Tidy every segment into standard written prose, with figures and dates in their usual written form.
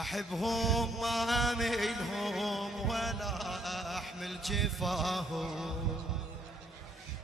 أحبهم ما أميلهم ولا أحمل جفاهم،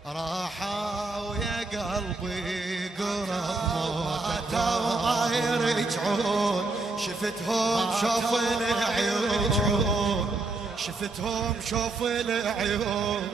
راحوا يا قلبي قرب موتة وما يرجعون، شفتهم شوف العيون، شفتهم شوف العيون،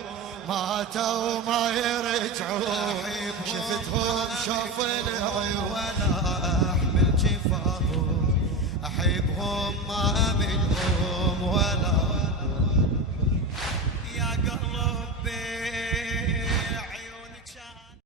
ماتوا وما يرجعون، شفتهم شوف العيون ولا أحمل جفاهم، أحبهم ما أمل